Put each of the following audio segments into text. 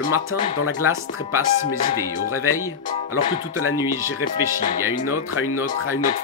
Le matin, dans la glace, trépassent mes idées. Au réveil, alors que toute la nuit j'ai réfléchi à une autre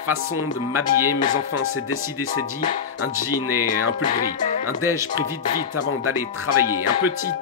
façon de m'habiller. Mais enfin, c'est décidé, c'est dit. Un jean et un pull gris. Un déj pris vite avant d'aller travailler. Un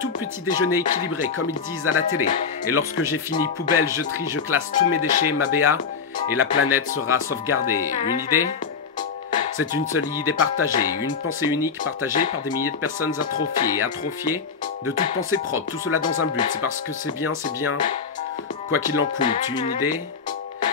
tout petit déjeuner équilibré, comme ils disent à la télé. Et lorsque j'ai fini, poubelle, je trie, je classe tous mes déchets, ma BA. Et la planète sera sauvegardée. Une idée ? C'est une seule idée partagée, une pensée unique partagée par des milliers de personnes atrophiées de toute pensée propre, tout cela dans un but, c'est parce que c'est bien, quoi qu'il en coûte, une idée.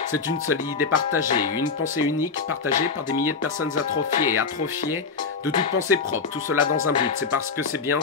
C'est une seule idée partagée, une pensée unique partagée par des milliers de personnes atrophiées de toute pensée propre, tout cela dans un but, c'est parce que c'est bien,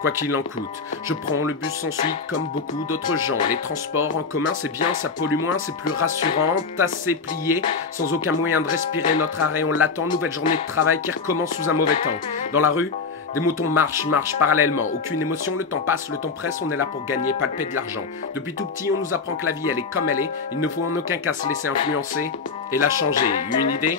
quoi qu'il en coûte. Je prends le bus sans suite comme beaucoup d'autres gens. Les transports en commun c'est bien, ça pollue moins, c'est plus rassurant. Tassé, plié, sans aucun moyen de respirer notre arrêt, on l'attend. Nouvelle journée de travail qui recommence sous un mauvais temps. Dans la rue, des moutons marchent parallèlement. Aucune émotion, le temps passe, le temps presse, on est là pour gagner, palper de l'argent. Depuis tout petit on nous apprend que la vie elle est comme elle est. Il ne faut en aucun cas se laisser influencer et la changer. Une idée ?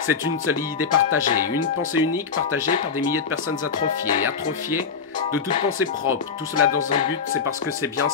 C'est une seule idée partagée, une pensée unique partagée par des milliers de personnes atrophiées de toute pensée propre, tout cela dans un but, c'est parce que c'est bien,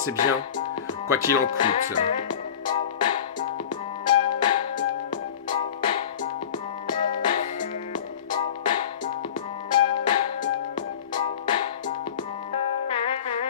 quoi qu'il en coûte.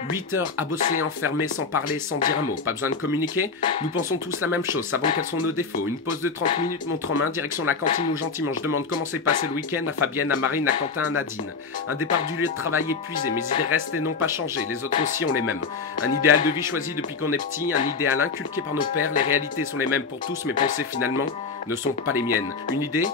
8 heures à bosser, enfermé, sans parler, sans dire un mot. Pas besoin de communiquer, nous pensons tous la même chose, savons quels sont nos défauts. Une pause de 30 minutes, montre en main, direction la cantine où gentiment je demande comment s'est passé le week-end à Fabienne, à Marine, à Quentin, à Nadine. Un départ du lieu de travail épuisé, mes idées restent et n'ont pas changé, les autres aussi ont les mêmes. Un idéal de vie choisi depuis qu'on est petit, un idéal inculqué par nos pères, les réalités sont les mêmes pour tous, mes pensées finalement ne sont pas les miennes. Une idée ?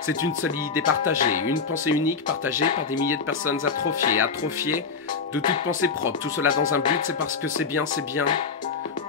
C'est une seule idée partagée, une pensée unique partagée par des milliers de personnes atrophiées de toute pensée propre. Tout cela dans un but, c'est parce que c'est bien,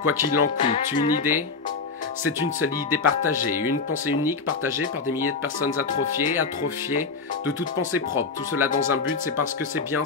quoi qu'il en coûte. Une idée ? C'est une seule idée partagée, une pensée unique partagée par des milliers de personnes atrophiées de toute pensée propre. Tout cela dans un but, c'est parce que c'est bien,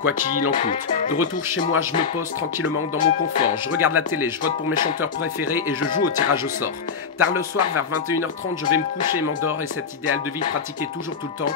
quoi qu'il en coûte. De retour chez moi, je me pose tranquillement dans mon confort. Je regarde la télé, je vote pour mes chanteurs préférés et je joue au tirage au sort. Tard le soir, vers 21h30, je vais me coucher et m'endors. Et cet idéal de vie pratiqué toujours tout le temps,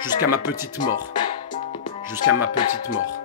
jusqu'à ma petite mort. Jusqu'à ma petite mort.